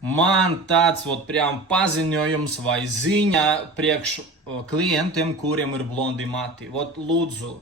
Man tāds prям paziņojums vai ziņa priekš klientiem, kuriem ir blondi mati. Lūdzu,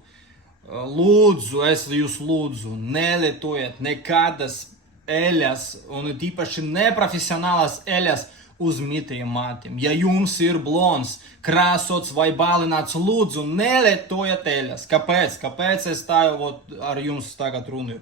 es jūs lūdzu, nelietojiet nekādas eļas, un tīpaši neprofesionālas eļas uz mitriem matiem. Ja jums ir blonds, krāsots vai balināts, lūdzu, nelietojiet eļas. Kāpēc? Kāpēc es tā ar jums tagad runāju?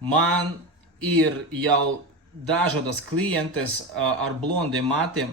Man ir jau dažādas klientes ar blondiem matiem,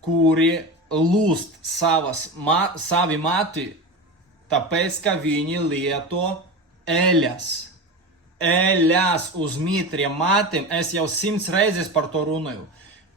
kuri lūst savi mati, tāpēc, ka viņi lieto eļas. Eļas uz mitriem matiem, es jau 100 reizes par to runāju.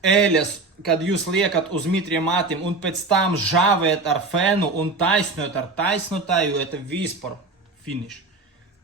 Eļas, kad jūs liekat uz mitriem matiem un pēc tam žāvējat ar fēnu un taisnojat ar taisnotāju, это vispār finish.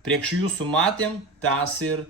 Priekš jūsu matiem tas ir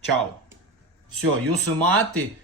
čau. Все, jūsu mati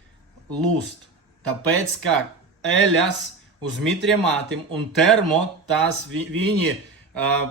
lūst, tāpēc, ka eļas uz mitriem matiem un termo, viņi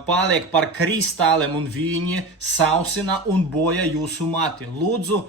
paliek par kristāliem un viņi sausina un boja jūsu mati. Lūdzu,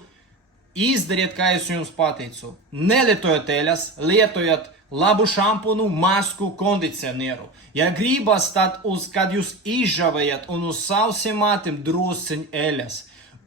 izdariet, kā es jums pateicu. Nelietojiet eļas, lietojiet labu šampunu, masku, kondicionieru. Ja gribas, tad kad jūs izžavējat un uz sausiem matiem drusciņ eļas.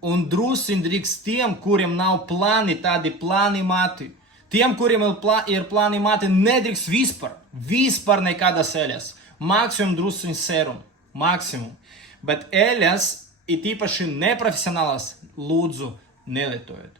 Un drusciņ drīkst tiem, kuriem nav plāni, tādi plāni mati. Tiem, kuriem ir plāni mati, nedrīkst vispār nekādas eļas. Maksimum drusciņ serum, maksimum. Bet eļas, it īpaši neprofesionālas, lūdzu, nelietojiet.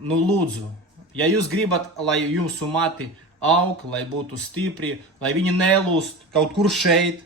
Lūdzu, ja jūs gribat, lai jūsu mati aug, lai būtu stipri, lai viņi nelūst kaut kur šeit,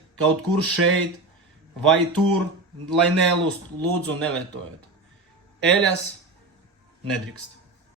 vai tur, lai nelūst, lūdzu, nelietojiet. Eļas nedrīkst.